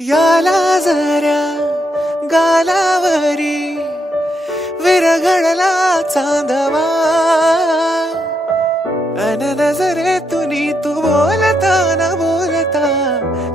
याला जरा गालावरी विरघळला चांदवा, अन नजरेतून तू बोलता न बोलता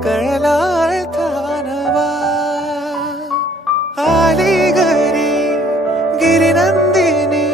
कळला अर्थ नवा. आली घरी गिरिनंदिनी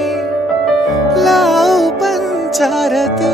लाव पंचारती,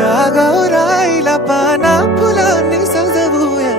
या गौराईला पाना फुलांनी सजवूया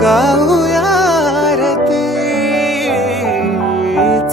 गाऊया आरती.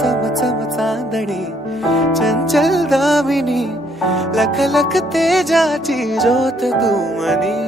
चम चम चांदणी चंचल दामिनी लख लख तेजाची ज्योत तू मनी.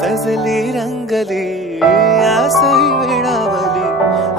सजली रंगली आसई वेळावली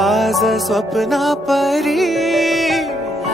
आज स्वप्ना परी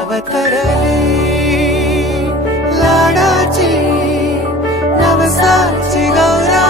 अवतरली. लाडाची नवसाची गौरा